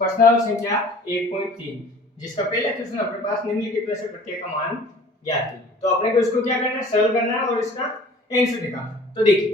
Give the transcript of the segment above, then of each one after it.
प्रश्नावली संख्या 1.3 जिसका पहला क्वेश्चन अपने पास निम्नलिखित में से प्रत्येक का मान ज्ञात है। तो अपने को इसको क्या करना है, सरल करना है और इसका आंसर निकालना। तो देखिए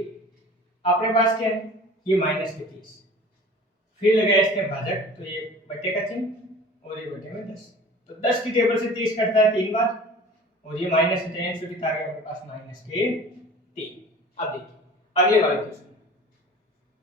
अपने पास क्या है, ये -30, फिर लगाया इसके भाजक, तो ये बट्टे का चिन्ह और ये बट्टे में 10, तो 10 की टेबल से 30 कटता है 3 बार और ये माइनस से tan सूत्र आ गया अपने पास -3। अब देखिए अगले वाले क्वेश्चन,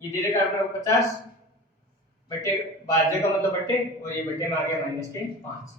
ये दे रखा है अपने को 50 बट्टे, भाज्य का मतलब बट्टे, और ये बट्टे में आ गया -5।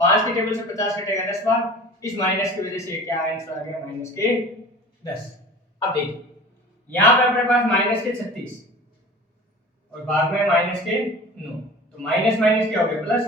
5 की टेबल से 50 कटेगा 10 बार, इस माइनस की वजह से क्या आंसर आ गया -10। अब देखिए यहाँ पे अपने पास -36 और भाग में -9, तो माइनस माइनस क्या हो गया प्लस,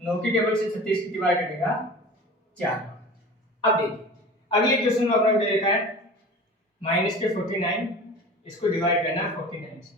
9 की टेबल से 36 कितनी बार कटेगा 4। अब देखिए अगले क्वेश्चन में अपने को दे रखा है -49, इसको डिवाइड करना है 49 से,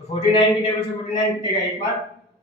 तो 49 की टेबल से 49 कटेगा एक बार,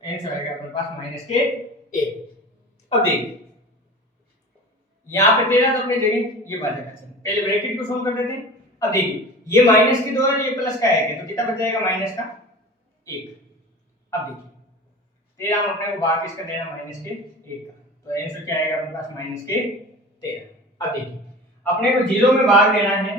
आंसर आएगा अपने पास -1। अब देखिए यहाँ पे 13 तो अपनी जगह, ये भाज्य का चिन्ह, पहले ब्रैकेट को सोल्व कर देते हैं। अब देखिए ये माइनस की 2 है, ये प्लस का 1 है, तो कितना बच जाएगा -1। अब देखिए 13 में अपने को भाग किसका देना, -1 का, तो आंसर क्या आएगा अपने पास -13। अब देखिए अपने को 0 में भाग देना है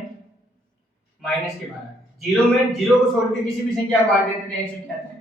-12, 0 में 0 को छोड़ के किसी भी संख्या को भाग देते हैं, आंसर क्या आता है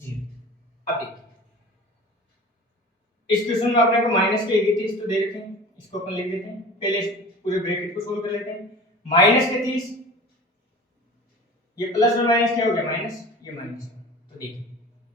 0। अब देखिए इस क्वेश्चन में अपने को -31 तो दे रखे हैं, इसको अपन लिख देते हैं, पहले पूरे ब्रैकेट को सोल्व कर लेते हैं। -30, ये प्लस और माइनस क्या हो गया माइनस, ये माइनस, तो देखिए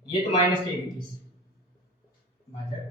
ये तो -31 भाजक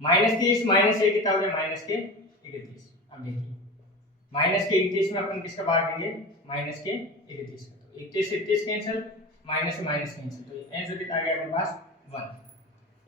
-30 -1 कितना हो गया -31। अब देखिए -31 में अपन किसका भाग देंगे, -31 का, तो 31 से 31 कैंसिल, माइनस से माइनस कैंसिल, तो आंसर कितना आ गया अपने पास 1।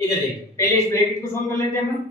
इधर देखिए पहले इस ब्रैकेट को सोल्व कर लेते हैं हम।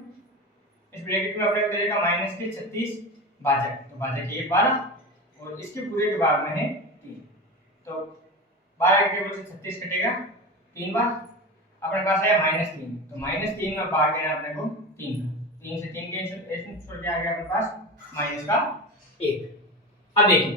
इस ब्रैकेट में अपने को देगा -36 भाजक, तो भाजक ये 12 और इसके पूरे के भाग में है 3, तो 12 की टेबल से 36 कटेगा 3 बार, अपने पास आया -3, तो -3 में भाग देना अपने को 3 का, 3 से 3 कैंसिल, छोड़ के आ गया अपने पास -1। अब देखिए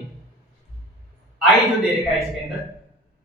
आई जो दे रखा है इसके अंदर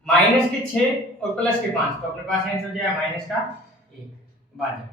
-6 और +5, तो अपने पास आंसर क्या है -1 भाजक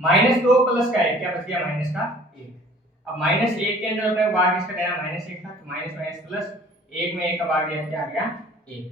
-2 प्लस का 1 क्या बच गया -1। अब -1 के अंदर अपने भाग इसका देना -1 था, तो माइनस माइनस प्लस 1 में 1 का भाग दिया, क्या आ गया 1।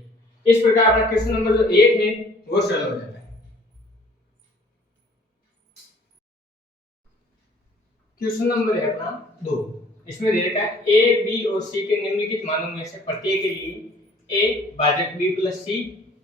इस प्रकार अपना क्वेश्चन नंबर जो 1 है वो सरल हो जाता है। क्वेश्चन नंबर है अपना 2, इसमें दे रखा है a b और c के निम्नलिखित मानों में से प्रत्येक के लिए a भाजक b plus c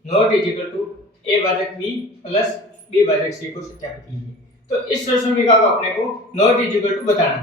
not is equal to a भाजक b प्लस b भाजक c को सत्यापित कीजिए। तो इस समीकरण को अपने को नॉट इज इक्वल टू बताना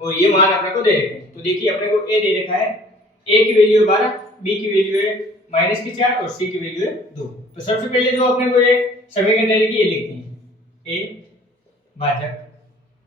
और ये मान अपने को दे रखे हैं। तो देखिए अपने को a दे रखा है, a की वैल्यू है 12, b की वैल्यू है -4 और c की वैल्यू है 2। तो सबसे पहले जो अपने को ये समीकरण दे रखी है ये लिखते हैं, a भाजक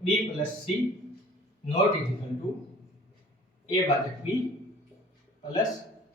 b plus c not is equal to a भाजक b प्लस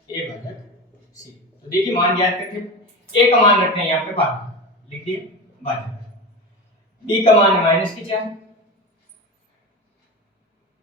a भाजक c। तो देखिए मान ज्ञात करके a का मान रखते हैं यहाँ पे बाहर, लिख दिए भाजक, b का मान है -4,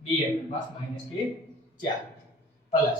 b है अपने पास -4 प्लस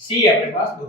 c है अपने पास 2,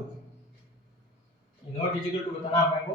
नॉट इज इक्वल टू बताना अपने को,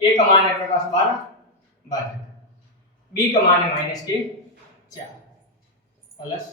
a का मान है अपने पास 12 भाजक, b का मान है -4 प्लस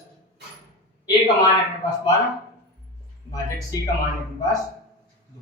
a का मान है अपने पास 12 भाजक c का मान है अपने पास 2।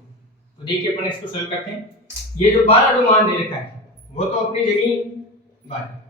तो देखिए अपन इसको सरल करते हैं, ये जो 12 जो मान दे रखा है वो तो अपनी जगह भाजक,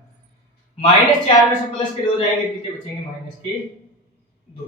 -4 में से प्लस के 2 जाएंगे, कितने बचेंगे -2,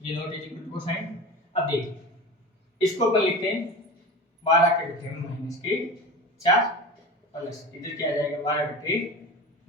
ये not is equal to cosine. अब देखिए इसको अपन लिखते हैं 12 के बटे में -4 प्लस इधर क्या आ जाएगा 12 बटे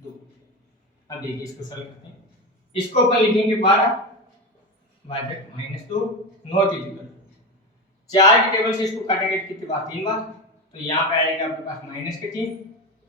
2। अब देखिए इसको सरल करते हैं, इसको अपन लिखेंगे 12 भाजक -2 नॉट इज इक्वल टू 4 की टेबल से इसको काटेंगे कितनी बार 3 बार, तो यहाँ पे आएगा अपने पास -3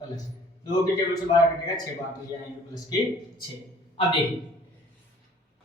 प्लस 2 की टेबल से 12 कटेगा 6 बार, तो ये आएंगे +6। अब देखिए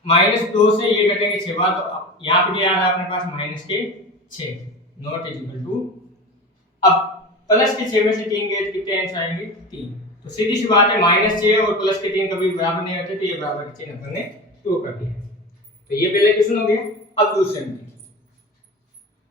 -2 से ये कटेंगे 6 बार, तो यहाँ पे क्या आ रहा है अपने पास -6 नॉट इज इक्वल टू, अब प्लस के 6 में से 3 गए तो कितने आंसर आएंगे 3। तो सीधी सी बात है -6 और प्लस के 3 कभी बराबर नहीं होते, तो ये बराबर के चिन्ह अपन ने प्रूव कर दिया। तो ये पहले क्वेश्चन हो गया। अब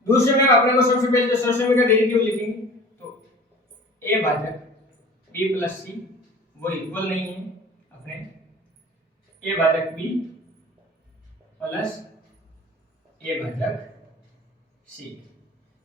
दूसरे में अपने को सबसे पहले तो सरल समीकरण दे दी लिखेंगे, तो a a भाजक b प्लस c वो इक्वल नहीं है अपने a भाजक b प्लस a भाजक c।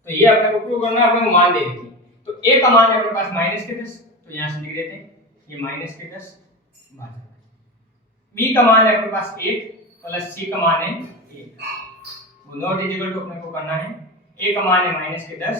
तो ये अपने को प्रूव करना है, अपने को मान दे रखी है। तो a का मान है अपने पास -10, तो यहाँ से लिख देते हैं ये -10 भाजक b का मान है अपने पास 1 प्लस c का मान है 1। वो नॉट इक्वल टू अपने को करना है a का मान है -10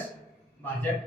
भाजक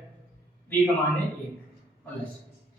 b का मान है 1 प्लस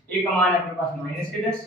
a का मान है अपने पास -10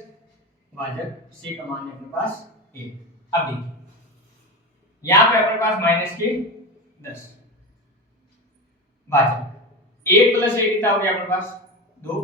भाजक c का मान है अपने पास 1। अब देखिए यहाँ पे अपने पास -10 भाजक 1 प्लस 1 कितना हो गया अपने पास 2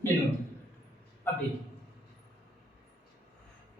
बिंदु। अब देखिए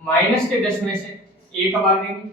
-10 में से a का भाग देंगे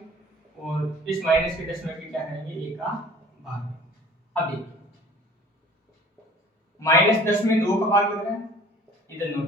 और इस -10 में क्या करेंगे a का भाग। अब देखिए -10 में 2 का भाग लग रहा है, इधर नोट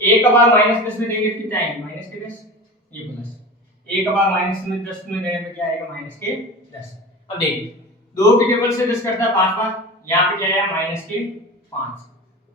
a का भाग -10 में देंगे कितना आएगा -10, ये प्लस a का भाग -10 में देने पे क्या आएगा -10। अब देखिए 2 के टेबल से 10 करता है 5 5, यहाँ पे क्या आया -5,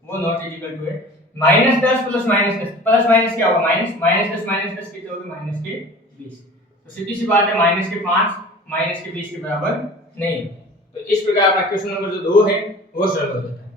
वो नॉट इक्वल टू है -10 प्लस -10 प्लस माइनस क्या होगा -10 कितने होगी -20। तो सीधी सी बात है -5 -20 के बराबर नहीं। तो इस प्रकार अपना क्वेश्चन नंबर जो 2 है वो सॉल्व हो जाता है।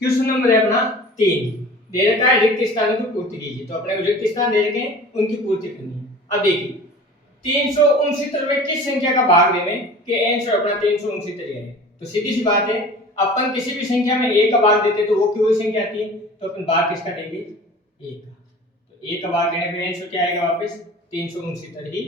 क्वेश्चन नंबर है अपना 3, दे रखा है रिक्त स्थानों की पूर्ति कीजिए। तो अपने को रिक्त स्थान दे रखे हैं, उनकी पूर्ति करनी है। अब देखिए 369 में किस संख्या का भाग देने के आंसर अपना 369 है। तो सीधी सी बात है, अपन किसी भी संख्या में a का भाग देते तो वो कोई संख्या आती है, तो अपन भाग किसका देंगे a का। तो a का भाग देने पे आंसर क्या आएगा वापस 369 ही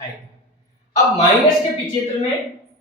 आएगा। अब माइनस के 75 में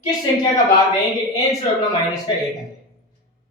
किस संख्या का भाग देंगे आंसर अपना माइनस का 1 आ जाएगा।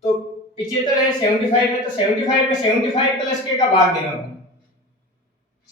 तो 75 है 75 है, तो 75 में 75 प्लस k का भाग देना होगा।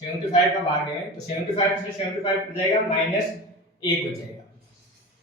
75 का भाग दें तो 75 से 75 कट जाएगा -1 बचेगा।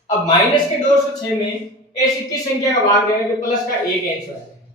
अब माइनस के 206 में ऐसी किस संख्या का भाग देंगे तो प्लस का 1 आंसर आ जाएगा।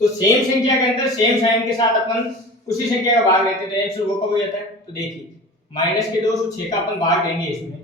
तो सेम संख्या के अंदर सेम साइन के साथ अपन उसी संख्या का भाग देते तो आंसर वो कब हो जाता है। तो देखिए माइनस के 206 का अपन भाग देंगे इसमें,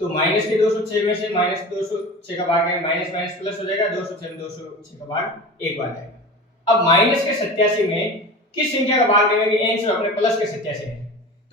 तो माइनस के 206 में से -206 का भाग देंगे, माइनस माइनस प्लस हो जाएगा, 206 में 206 का भाग 1 बार जाएगा। अब माइनस के 87 में किस संख्या का भाग देंगे आंसर अपने प्लस के 87 है।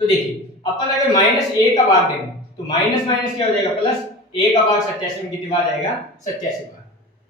तो देखिए अपन अगर -1 का भाग देंगे तो माइनस माइनस क्या हो जाएगा प्लस, 1 का भाग 87 में कितनी बार जाएगा 87 बार।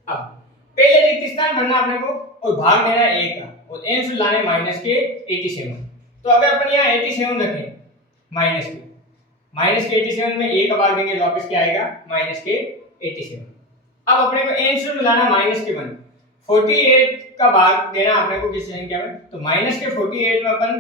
अब पहले रिक्त स्थान भरना अपने को और भाग देना है 1 का और आंसर लाने माइनस के 87। तो अगर अपन यहाँ 87 रखें माइनस के 87 में 1 का भाग देंगे तो वापस क्या आएगा -87। अब अपने को आंसर लाना -1, 48 का भाग देना अपने को किस संख्या में, तो माइनस के 48 में अपन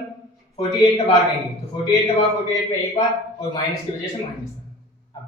48 का भाग देंगे तो 48 का भाग 48 में 1 बार और माइनस की वजह से -1। अब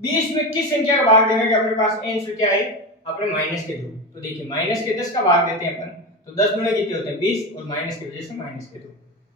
20 में किस संख्या का भाग देंगे अपने पास आंसर क्या है अपने -2। तो देखिए माइनस के 10 का भाग देते हैं अपन तो 10 गुणे कितने होते हैं 20 और माइनस की वजह से -2।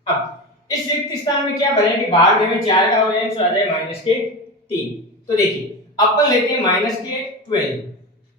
अब इस रिक्त स्थान में क्या भरेंगे भाग देंगे 4 का और आंसर आ जाए -3। तो देखिए अपन लेते हैं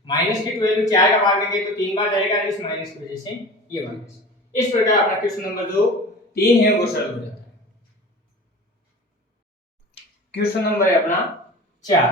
-12 में 4 का भाग देंगे तो 3 बार जाएगा, इस माइनस की वजह से ये माइनस। इस प्रकार अपना क्वेश्चन नंबर जो 3 है वो सॉल्व हो जाता है। क्वेश्चन नंबर है अपना 4,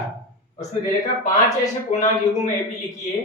उसमें दे रखा 5 ऐसे पूर्णांक युग्म में भी लिखिए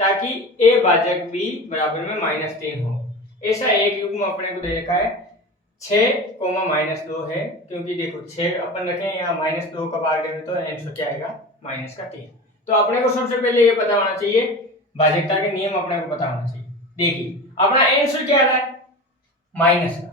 ताकि a भाजक b बराबर में -3 हो। ऐसा एक युग्म अपने को दे रखा है 6, -2 है, क्योंकि देखो 6 अपन रखे हैं यहाँ -2 का भाग देंगे तो आंसर क्या आएगा -3। तो अपने को सबसे पहले ये पता होना चाहिए, भाजकता के नियम अपने को पता होना चाहिए। देखिए अपना आंसर क्या आ रहा है माइनस का,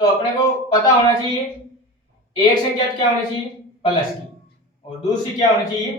तो अपने को पता होना चाहिए एक संख्या क्या होनी चाहिए प्लस की और दूसरी क्या होनी चाहिए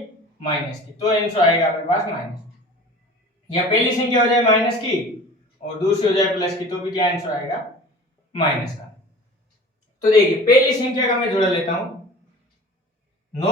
माइनस की, तो आंसर आएगा अपने पास माइनस। या पहली संख्या हो जाए माइनस की और दूसरी हो जाए प्लस की तो भी क्या आंसर आएगा माइनस का। तो देखिए पहली संख्या का मैं जोड़ा लेता हूं 9,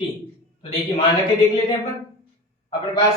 -3। तो देखिए मान रखे देख लेते हैं अपन, अपने पास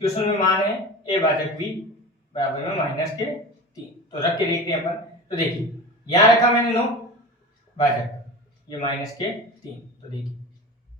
क्वेश्चन में मान है a भाजक b बराबर में -3, तो रख के देखते हैं अपन। तो देखिए यहाँ रखा मैंने 9 भाजक ये -3, तो देखिए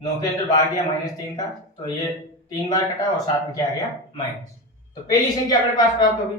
9 के अंदर भाग दिया -3 का तो ये 3 बार कटा और साथ में क्या आ गया माइनस। तो पहली संख्या अपने पास प्राप्त होगी।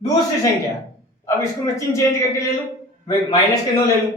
दूसरी संख्या अब इसको मैं चिन्ह चेंज करके ले लूं, -9 ले लूं,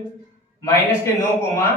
-9,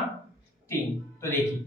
3। तो देखिए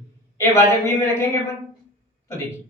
a भाजक b में रखेंगे अपन, तो देखिए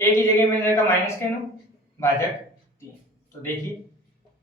ए की जगह में रहेगा -9 भाजक 3। तो देखिए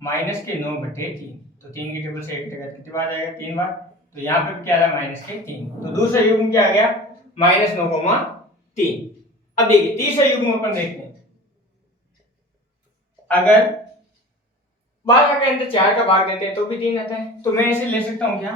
-9/3, तो 3 की टेबल से 1 घटेगा कितनी बार जाएगा, 3 बार। तो यहाँ पे क्या आ रहा है -3। तो दूसरा युग्म क्या आ गया -9,3। अब देखिए तीसरा युग्म अपन देखते हैं। अगर 12 के अंदर 4 का भाग देते हैं तो भी 3 आता है, तो मैं इसे ले सकता हूँ क्या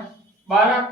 12,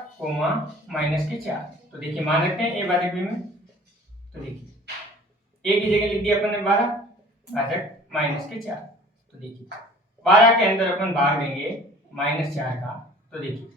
-4। तो देखिए मान रखते हैं a भाजक b में। तो देखिए a की जगह लिख दिया अपन ने 12 भाजक -4। तो देखिए 12 के अंदर अपन भाग देंगे -4 का। तो देखिए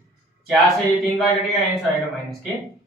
4 से ये 3 बार घटेगा, आंसर आएगा -3।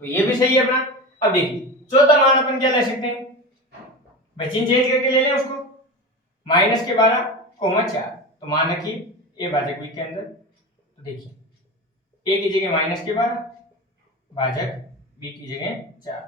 तो ये भी सही है अपना। अब देखिए चौथा मान अपन क्या ले सकते हैं, बचिन चेंज करके ले लें उसको, -12,4। तो मान रखिए ए भाजक बी के अंदर। तो देखिए ए की जगह -12 भाजक बी की जगह 4।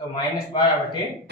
तो -12/4,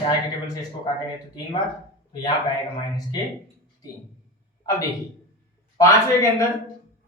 4 के टेबल से इसको काटेंगे तो 3 बार। तो यहाँ पे आएगा -3। अब देखिए पांचवे के अंदर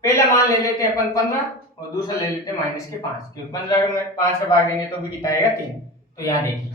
पहला मान ले लेते हैं अपन 15 और दूसरा ले लेते हैं -5, क्योंकि 15 में 5 का भाग देंगे तो भी कितना आएगा 3। तो यहाँ देखिए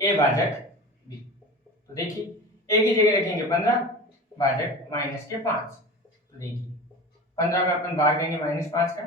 ए भाजक बी। तो देखिए ए की जगह रखेंगे 15 भाजक -5। तो देखिए 15 में अपन भाग देंगे -5 का,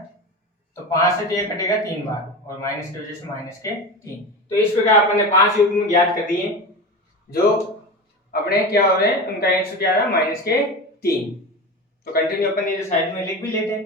तो 5 से तो ये कटेगा 3 बार और माइनस की वजह से -3। तो इस प्रकार अपन ने 5 युग्म ज्ञात कर दिए जो अपने क्या हो रहे हैं, उनका आंसर क्या आ रहा है -3। तो कंटिन्यू अपन ये साइड में लिख भी लेते हैं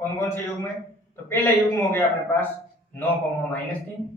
कौन कौन से युग्म है। तो पहला युग्म हो गया अपने पास 9, -3।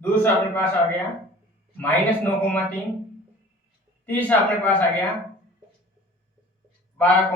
दूसरा अपने पास आ गया -9,3। तीसरा अपने पास आ गया 12,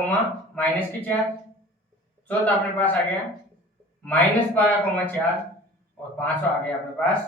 चौथा अपने पास आ गया -12,4 और पांचवा आ गया अपने पास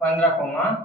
15,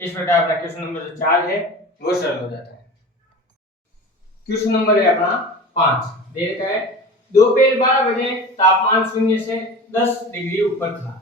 इस प्रकार अपना क्वेश्चन नंबर जो 4 है वो सरल हो जाता है। क्वेश्चन नंबर है अपना 5, दे रखा है दोपहर 12 बजे तापमान 0 से 10 डिग्री ऊपर था।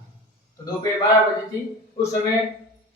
तो दोपहर 12 बजे थी, उस समय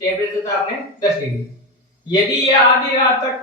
टेम्परेचर था अपने 10 डिग्री। यदि यह आधी रात तक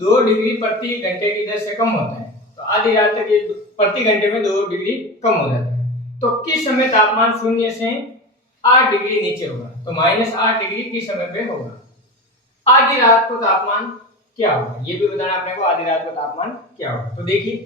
2 डिग्री प्रति घंटे की दर से कम होता है, तो आधी रात तक ये प्रति घंटे में 2 डिग्री कम हो जाता है, तो किस समय तापमान 0 से 8 डिग्री नीचे होगा। तो -8 डिग्री किस समय पे होगा। आधी रात को तापमान क्या होगा ये भी बताना अपने को, आधी रात को तापमान क्या होगा। तो देखिए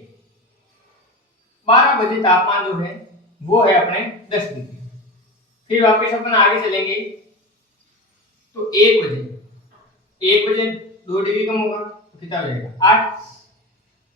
12 बजे तापमान जो है वो है अपने 10 डिग्री। फिर वापस अपन आगे चलेंगे तो 1 बजे 2 डिग्री कम होगा, तो कितना हो जाएगा 8।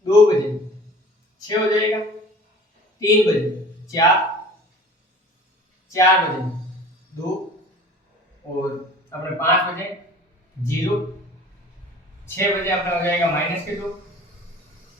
2 बजे 6 हो जाएगा, 3 बजे 4, 4 बजे 2 और अपने 5 बजे 0, 6 बजे अपना हो जाएगा -2,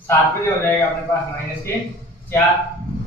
7 बजे हो जाएगा अपने पास -4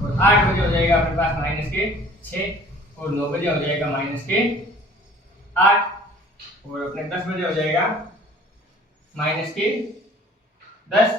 और 8 बजे हो जाएगा अपने पास -6 और 9 बजे हो जाएगा -8 और अपने 10 बजे हो जाएगा -10,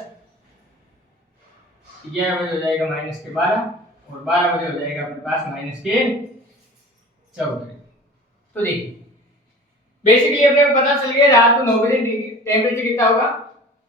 11 बजे हो जाएगा -12 और 12 बजे हो जाएगा अपने पास -14। तो देखिए बेसिकली अपने को पता चल गया रात को 9 बजे टेम्परेचर कितना होगा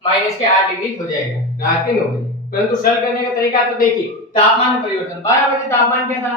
-8 डिग्री हो जाएगा रात के 9 बजे। परंतु सरल करने का तरीका तो देखिए तापमान में परिवर्तन, 12 बजे तापमान क्या था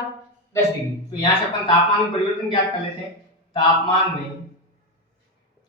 10 डिग्री, तो यहाँ से अपन तापमान में परिवर्तन ज्ञात कर लेते हैं। तापमान में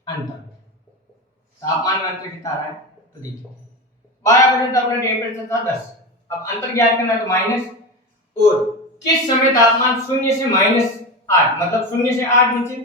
अंतर कितना आ रहा है। तो देखिए 12 बजे तो अपना टेम्परेचर था 10, अब अंतर ज्ञात करना है तो माइनस, और किस समय तापमान 0 से -8 मतलब 0 से 8 नीचे।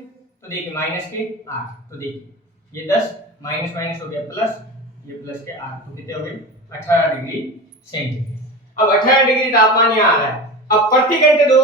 तो देखिए -8, तो देखिए ये 10 माइनस माइनस हो गया प्लस, ये प्लस के 8, तो कितने हो गए 18 डिग्री सेंटीग्रेड। अब 18 डिग्री तापमान यहाँ आ रहा है। अब प्रति घंटे 2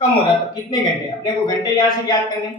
कम हो रहा है, तो कितने घंटे, अपने को घंटे यहाँ से ज्ञात करने।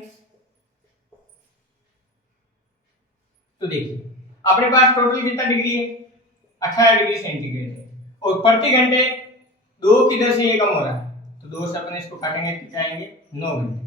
तो देखिए अपने पास टोटल कितना डिग्री है 18 डिग्री सेंटीग्रेड है, और प्रति घंटे 2 की दर से ये कम हो रहा है, तो 2 से अपन इसको काटेंगे कितना आएंगे 9 घंटे।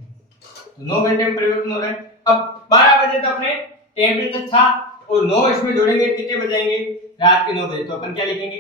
तो 9 घंटे में परिवर्तन हो रहा है। अब 12 बजे तो अपने टेम्परेचर था और 9 इसमें जोड़ेंगे कितने बजाएंगे रात के 9 बजे। तो अपन क्या लिखेंगे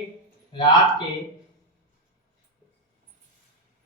रात के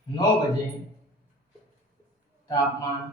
9 बजे तापमान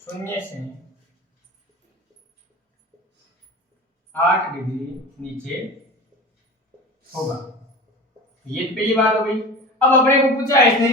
0 से 8 डिग्री नीचे होगा। ये तो पहली बात हो गई। अब अपने को पूछा है इसने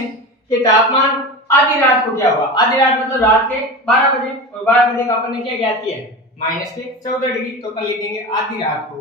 कि तापमान आधी रात को क्या हुआ। आधी रात मतलब रात के 12 बजे, और 12 बजे का अपन ने क्या ज्ञात किया है, माइनस के 14 डिग्री। तो अपन लिख देंगे आधी रात को,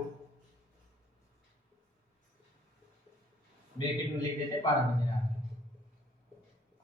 ब्रैकेट में लिख देते हैं 12 बजे रात को,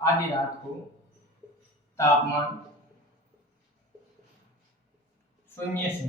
आधी रात को तापमान 0 से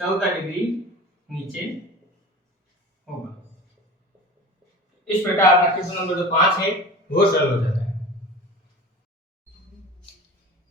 14 डिग्री नीचे होगा। इस प्रकार अपना क्वेश्चन नंबर जो 5 है वो सॉल्व हो जाता है।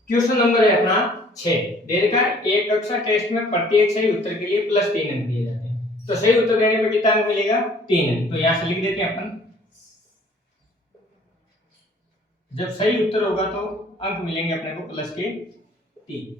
क्वेश्चन नंबर है अपना 6, दे रखा है एक कक्षा टेस्ट में प्रत्येक सही उत्तर के लिए +3 अंक दिए जाते हैं। तो सही उत्तर देने पर कितना अंक मिलेगा, 3 अंक। तो यहां से लिख देते हैं अपन, जब सही उत्तर होगा तो अंक मिलेंगे अपने को +3।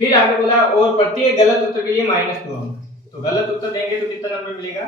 फिर आगे बोला और प्रत्येक गलत उत्तर के लिए -2 अंक। तो गलत उत्तर देंगे तो कितना नंबर मिलेगा,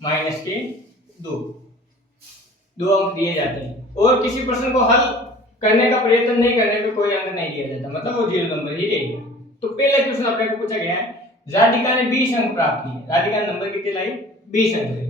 -2 अंक दिए जाते हैं। और किसी प्रश्न को हल करने का प्रयत्न नहीं करने पे कोई अंक नहीं दिया जाता, मतलब वो 0 नंबर ही रहेगा। तो पहला क्वेश्चन अपने को पूछा गया है, राधिका ने 20 अंक प्राप्त किए। राधिका ने नंबर कितने लाई, 20 अंक लाई।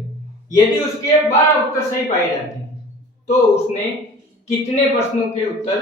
यदि उसके 12 उत्तर सही पाए जाते हैं तो उसने कितने प्रश्नों के उत्तर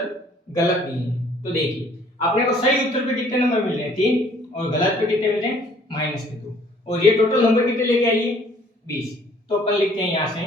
गलत दिए। तो देखिए अपने को सही उत्तर पे कितने नंबर मिल रहे हैं, 3, और गलत पे कितने मिले हैं, -2, और ये टोटल नंबर कितने लेके आइए, 20। तो अपन लिखते हैं यहां से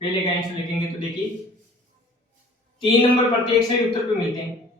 पहले का आंसर लिखेंगे। तो देखिए 3 नंबर प्रत्येक सही उत्तर पे मिलते हैं,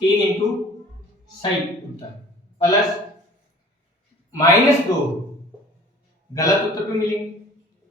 3 इंटू सही उत्तर प्लस -2 गलत उत्तर पे मिलेंगे,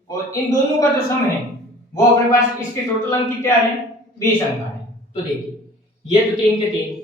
और इन दोनों का जो सम है वो अपने पास इसके टोटल अंक कितने आ रहे हैं, 20 अंक आ रहे हैं। तो देखिए ये तो 3 के 3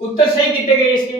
उत्तर सही कितने गए इसके,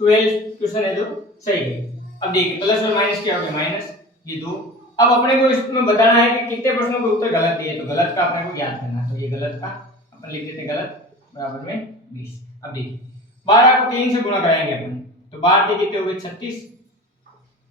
12 क्वेश्चन है जो सही है। अब देखिए प्लस और माइनस क्या हो गया, माइनस, ये 2। अब अपने को इसमें बताना है कि कितने प्रश्नों के उत्तर गलत दिए, तो गलत का अपने को ज्ञात करना है। तो ये गलत का अपन लिख देते हैं गलत बराबर में 20। अब देखिए 12 को 3 से गुणा कराएंगे अपन, तो 12 के कितने हो गए, 36,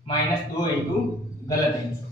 -2 इंटू गलत आंसर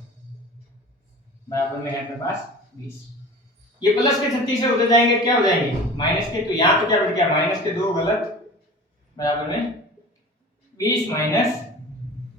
बराबर में है अपने पास 20। ये प्लस के 36 से उधर जाएंगे क्या हो जाएंगे, माइनस के। तो यहाँ तो क्या बच गया, -2 गलत बराबर में 20 -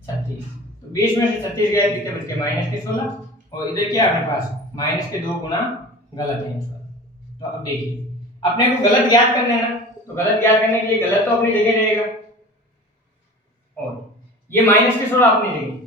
36। तो 20 में से 36 गया कितने बच गए, -16, और इधर क्या है अपने पास -2 गुना गलत आंसर। तो अब देखिए अपने को गलत ज्ञात करना है ना, तो गलत ज्ञात करने के लिए गलत तो अपनी जगह रहेगा, और ये -16 अपनी जगह,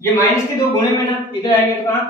ये -2 गुणे में ना इधर आएंगे तो कहां,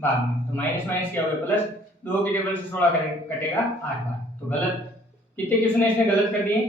बाद में। तो माइनस माइनस क्या होगा प्लस, 2 के टेबल से 16 कटेगा 8 बार। तो गलत कितने क्वेश्चन इसने गलत कर दिए,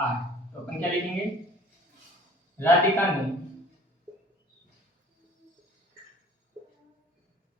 8। तो अपन क्या लिखेंगे, राधिका ने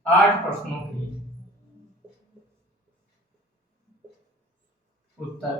8 प्रश्नों के उत्तर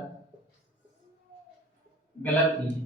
गलत दिए,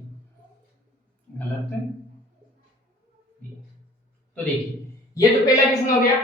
गलत दिए। तो देखिए ये तो पहला क्वेश्चन हो गया।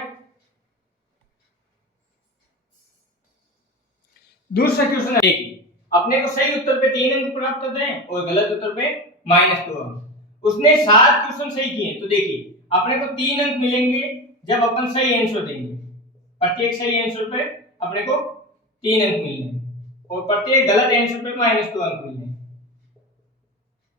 दूसरा क्वेश्चन है, देखिए अपने को सही उत्तर पे 3 अंक प्राप्त होते हैं और गलत उत्तर पे -2 अंक। उसने 7 क्वेश्चन सही किए, तो देखिए अपने को 3 अंक मिलेंगे जब अपन सही आंसर देंगे। प्रत्येक सही आंसर पे अपने को 3 अंक मिलेंगे, और प्रत्येक गलत आंसर पे -2 अंक मिलेंगे।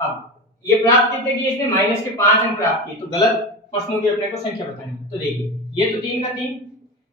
अब ये प्राप्त कितने किए इसने, माइनस के 5 अंक प्राप्त किए। तो गलत प्रश्नों की अपने को संख्या बतानी। तो देखिए ये तो 3 का 3,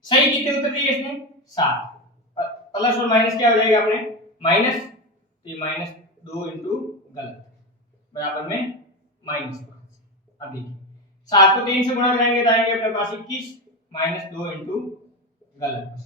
सही कितने उत्तर दिए इसने, 7। प्लस और माइनस क्या हो जाएगा अपने, माइनस, तो ये -2 इंटू गलत बराबर में -5। अब देखिए 7 को 3 से गुणा कराएंगे तो आएंगे अपने पास 21, -2 इंटू गलत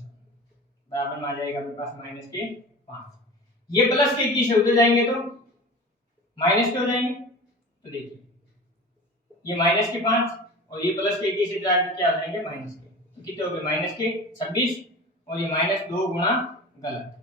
बराबर में आ जाएगा अपने पास -5। ये प्लस के 21 से उधर जाएंगे तो माइनस के हो जाएंगे। तो देखिए ये -5 और ये प्लस के 21 से जाके क्या हो जाएंगे, माइनस के। तो कितने हो गए, -26, और ये -2 गुणा गलत।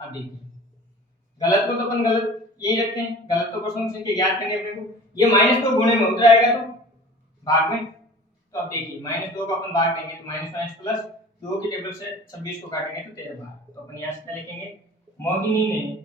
अब देखिए गलत को तो अपन गलत यही रखते हैं, गलत तो प्रश्न संख्या ज्ञात करनी अपने को। ये -2 गुणे में उधर आएगा तो भाग में। तो अब देखिए -2 का अपन भाग देंगे तो माइनस प्लस 2 की टेबल से 26 को काटेंगे तो 13 भाग। तो अपन यहाँ से क्या लिखेंगे, मोहिनी ने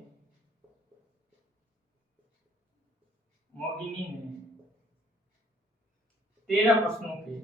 13 प्रश्नों के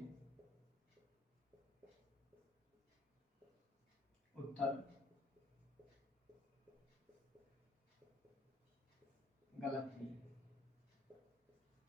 उत्तर गलत दिए।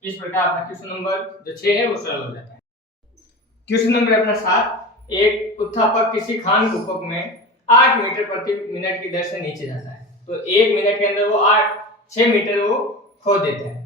इस प्रकार अपना क्वेश्चन नंबर जो 6 है वो सरल हो जाता है। क्वेश्चन नंबर अपना 7, एक उत्थापक किसी खान गुफक में 8 मीटर प्रति मिनट की दर से नीचे जाता है, तो 1 मिनट के अंदर वो 6 मीटर वो खोद देता है।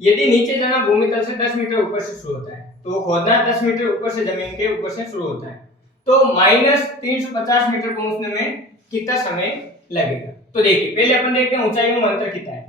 यदि नीचे जाना भूमितल से 10 मीटर ऊपर से शुरू होता है, तो वो खोदना 10 मीटर ऊपर से, जमीन के ऊपर से शुरू होता है, तो -350 मीटर पहुंचने में कितना समय लगेगा। तो देखिए पहले अपन देखते हैं ऊंचाइयों में अंतर कितना है।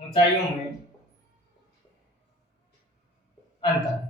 ऊंचाइयों में अंतर,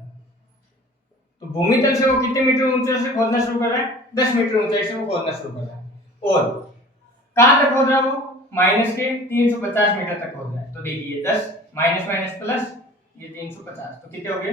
तो भूमितल से वो कितने मीटर ऊंचाई से खोदना शुरू कर रहा है, 10 मीटर ऊंचाई से वो खोदना शुरू कर रहा है, और कहां तक खोद रहा है वो, -350 मीटर तक खोद रहा है। तो देखिए 10 माइनस माइनस प्लस, ये 350, तो कितने हो गए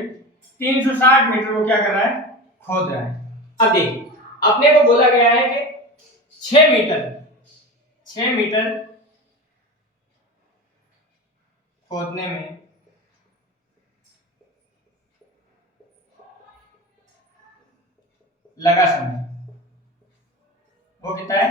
360 मीटर वो क्या कर रहा है, खोद रहा है। अब देखिए अपने को बोला गया है कि 6 मीटर खोदने में लगा समय, वो कितना है,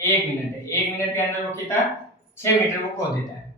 1 मिनट है। 1 मिनट के अंदर वो कितना 6 मीटर वो खोद देता है।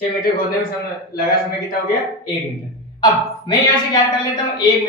6 मीटर खोदने में समय लगा, समय कितना हो गया 1 मीटर। अब मैं यहां से क्या कर लेता हूं, 1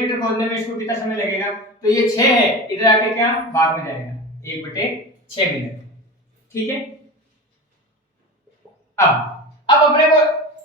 मीटर खोदने में इसको कितना समय लगेगा, तो ये 6 है, इधर आके क्या भाग में जाएगा 1/6 मिनट, ठीक है। अब अपने को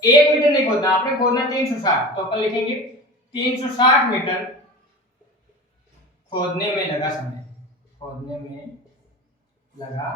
1 मीटर नहीं खोदना, अपने खोदना 360, तो अपन लिखेंगे 360 मीटर खोदने में लगा समय, खोदने में लगा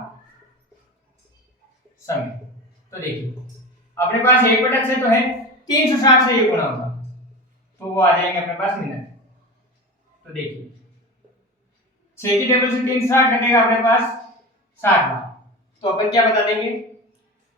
समय। तो देखिए अपने पास 1/6 तो है, 360 से ये गुणा होगा, तो वो आ जाएंगे अपने पास मिनट। तो देखिए 6 की टेबल से 360 घटेगा अपने पास 60 बार, तो अपन क्या बता देंगे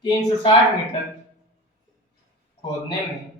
360 मीटर खोदने में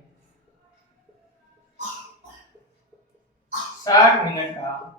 60 मिनट का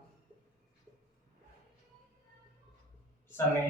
समय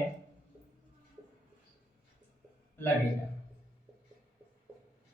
लगेगा,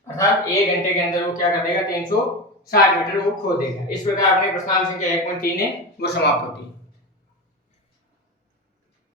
अर्थात 1 घंटे के अंदर वो क्या कर देगा 360 मीटर वो खोदेगा। इस प्रकार अपने प्रश्नांक संख्या 1.3 है वो समाप्त होती है।